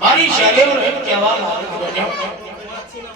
મારી શરીર એમ કહેવા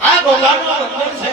આ ગોગાનો બંદર છે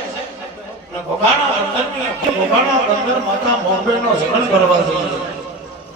ને ગોગાના બંદર માતા મોંબેનો જન્મ કરવા જોઈએ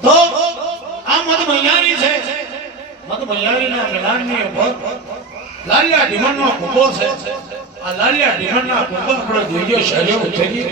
તો આ મત મૈયારી છે મત મૈયારીના મેદાનની ઉપર લાલિયા ઢીમણનો કુંભો છે આ લાલિયા ઢીમણના કુંભો આપણે જોઈએ શરીર ઉઠીએ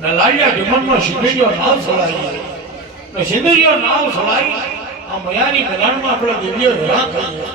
ને લાલિયા ઢીમણનો સિંધુજો નાવ છોડાઈએ ને સિંધુજો નાવ છોડાઈ આ મૈયારી મેદાનમાં આપણે દેવીઓ હેરા થઈએ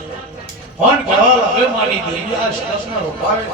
કોણ કહેવા લાગે મારી દેવી આ સરસના રૂપાએ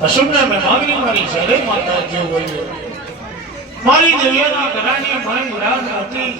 કશુમને મેં માગણી મારી શરીર માતા જે બોલ્યો મારી દેવીઓના ઘરાની મારી વિરાટ હતી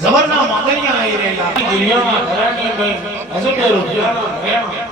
જબરના માગણીયા આવી રહેલા દેવીઓના ઘરાની મેં હજુ બે રૂપિયાના ઘરેણા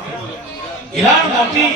હિરાણ મોતી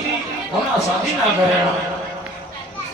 હોના સાધીના ઘરેણા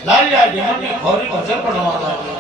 લાલિયા ઢીમણની ખોરી નજર પડવા લાગી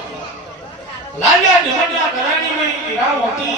લાલિયા ઢીમણના ઘરાની મેં હિરાણ મોતી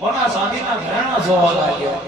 હોના સાધીના ઘરેણા જોવા લાગ્યો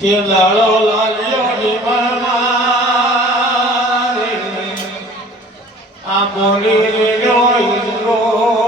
કે લાલો લાલિયો ઢીમણમાં આ બોલી રોય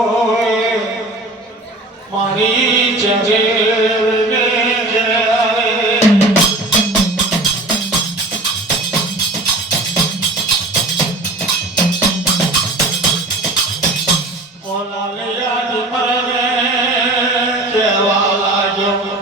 મારી ચરેને જાય બોલાલિયા ઢીમણને કહેવા લાગ્યો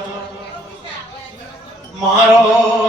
મારો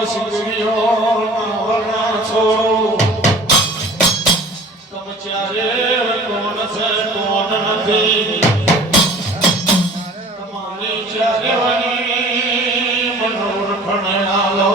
સિંગરિયો નાવના છોડો તમે ચારે કોણ છે કોણ નથી તમારી ચારે વની મનોર ખણાલો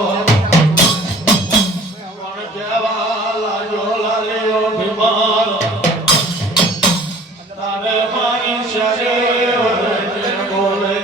કોણ કહેવા લાગ્યો લાલિયો બીમાર તારે મારી ચારે વની બોલે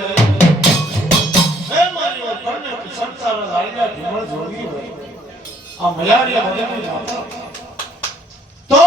સંસાર લાલિયા ઢીમણ જોડી હોય આ મયારિયા બધાને જાણો તો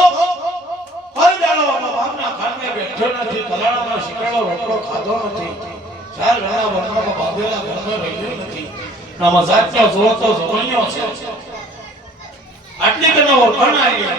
કોઈ દાડો બાપના ખાને બેઠો નથી કલાણામાં શીખેલો રોટલો ખાધો નથી ચાર ઘણા વર્ણમાં બાંધેલા ઘરમાં રહ્યો નથી નામાં જાત્યો જોવો તો જમણ્યો છે આટલી કનો ઓળખાણ આવી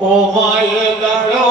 ઓ માયે ગાડો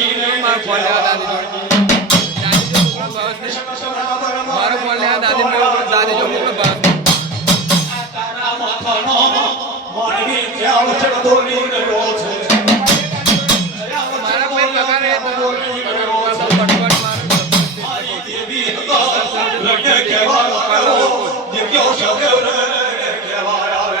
ભૂગ્યો સદેવ રે કહેવાય આવે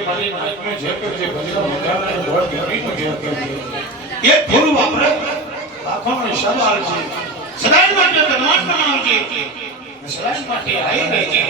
મારી નાતને જે કરજે ભજન મજાના જોડ ગરીનું જે કરજે એ ગુરુ વાપરે આંખોને સંભાળ છે સદાય માટે ધનવાન બનાવજે સદાય માટે આવી રહેજે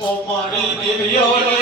ઓ મારી દેવીઓ રે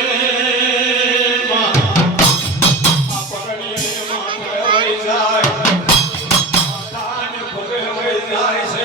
માં આ પગડી માં વઈ જાય તાન ભગે વઈ જાય છે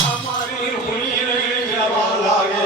આ મારી રૂણી રે જવા લાગે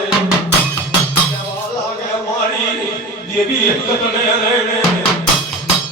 મારી દેવી તને રે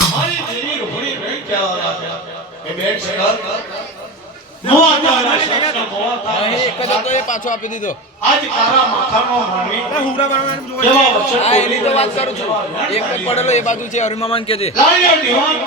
મારી દેવી રૂણી રે જવા લાગે એ બેટ સગર મોવા તારા શબ્દ મોવા તારા એક જ હતો એ પાછો આપી દીધો આજ તારા માથાનો માનવી હુરા બનાવવાનું જોવા કેવા વચન હા એની તો વાત કરું છું એક જ પડેલો એ બાજુ છે હરિમામાન કે છે લાયા દીવાન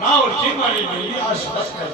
ના ઓળખી મારી દેવી આ શાસ્ત્ર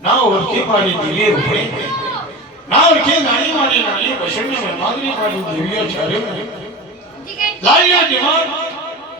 ના ઓળખી મારી દેવી રૂપે ના ઓળખી નાની નાની વસણની મહેમાનની મારી દેવીઓ ચાલે લાયા દીવાન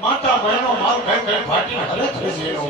માતા બહેનો માલ કઈ ફાટી હલે થઈ જેનો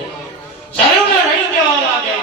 ચાલ્યોને રહી દેવા લાગે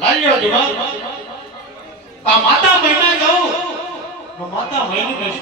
લાયા દીવાન આ માતા મહિના જાઓ તો માતા મહિની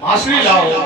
માસલી લાવો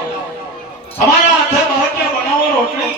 તમારા હાથે બહાટિયા બનાવો રોટલી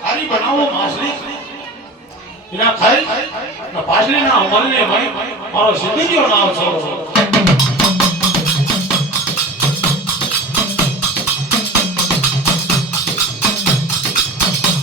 ખાલી બનાવો માસલી એના ખાઈ ને પાછલીના અમલને ભાઈ મારો સિદ્ધિજીઓ નામ છો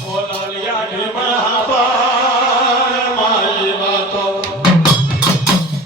ઓ લાલિયા ઢીમણા બાર મારી વાતો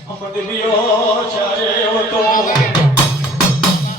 અમદિયો ચારે તો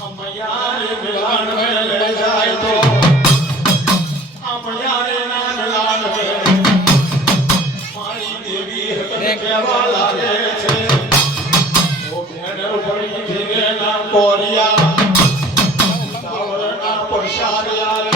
અમયારી મિલાન મે લે જાય તો અમયારી ના મિલાન મે મારી દેવી હકત કેવા લાગે છે ઓ ભેણર પડી ધીરે ના કોરિયા સાવરના પરસારિયા રે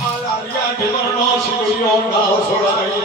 આ લાલિયા ઢીમરનો સિરિયો નાવ છોડાઈ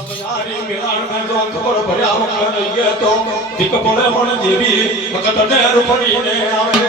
અમયારી મિલાન મે જો ખબર ભર્યા વગર ગયે તો દીક પડે પણ દેવી વખત ને રૂપડીને આવે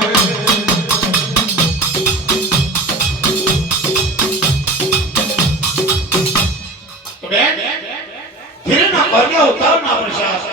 કર્યા ઉતારના પ્રસાદ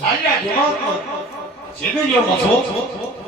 લાલ્યા દેવાનો જીગજો મથો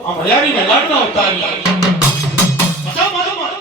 આ મયારીને લાડના ઉતારી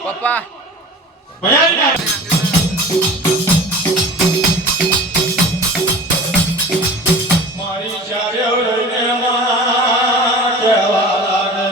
પપ્પા મયારીના મારી ચારે લઈને માં કેવા લાગે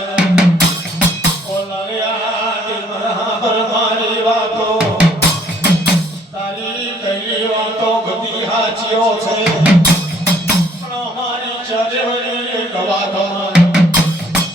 ઓ લાલ્યા દિલમાં પર મારી વાતો તારી કઈ વાતો બધી હાચીઓ છે પણ અમારી ચારે લઈને ગવાતો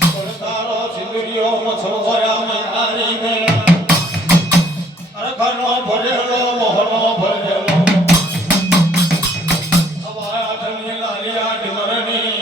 પણ તારો સિંદુરિયો મથો ભયા મારી મે અરખનો ભરેલો મોહનો ભરેલો અવાયાની લાલિયા ઢમરની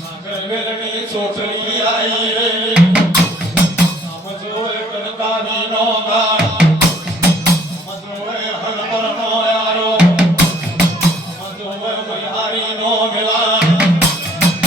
નાગરવેલની સોટલી આઈ રે નામ જોય કનકાની નો ગાળ મજોય હણપરનો યારો મજોય મયારી નો મિલાન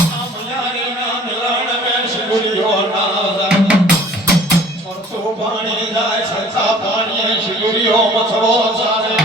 આ મયારી ના મિલાન મે શિગુરિયો ના પરસો પાણી જાય છછા પાણી શિગુરિયો મથરો ચાલે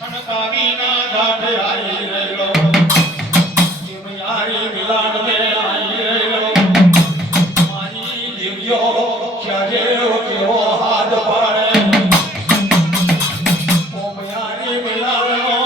કનકાવીના ઘાટે આઈ રહેલો એ મયારી મિલાન મે આઈ રહેલો મારી દેવ્યો ક્યારે કેવો હાથ પાડે ઓ મયારી મિલાનો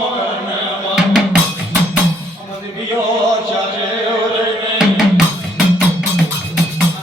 મગરને અમદ ભિયો ચાલે રહીને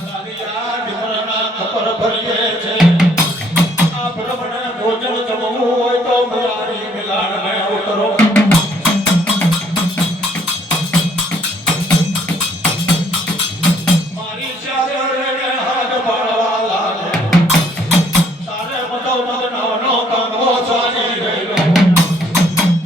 લાલિયા ઢીમરના ખબર ભરીએ છે આ બ્રહ્મણ ભોજન જમવું હોય તો મયારી મિલાન મે ઉતરો મારી ચારે રહીને હાથ પાડવા લાગે તારે મતો મદનો કાંગો ચાલી રહેલો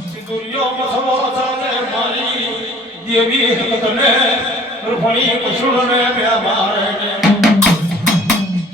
સિંદુરિયો મથવો ચાલે મારી દેવી હકતને રૂપણી કુશુળને બે મારે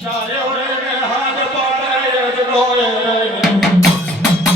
ચારે રહીને હાથ પાડે જડોએ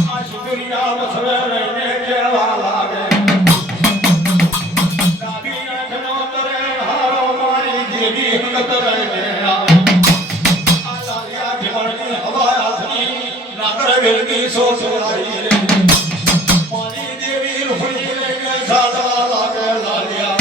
આ સિંદુરિયા મથવે રહીને કેવા લાગે ડાબી આંખનો તરે હારો દેવી હકત રહે આ લાલિયા જીવનની હવા હાથની નાકર વેલની સોચ આવી રે મારી દેવી રૂહી રે સાદા લાગે લાલિયા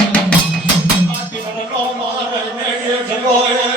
આ જીવનનો મારે ને જગોએ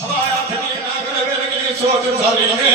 હવા હાથની નાકર વેલની સોચ ચાલીને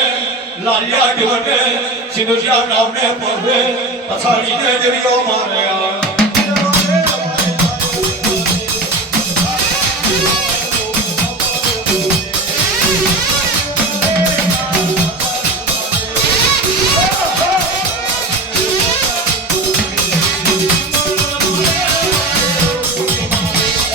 લાલિયા જીવને સિંધુજા નામને પરવે પછાડીને દેવીઓ મારે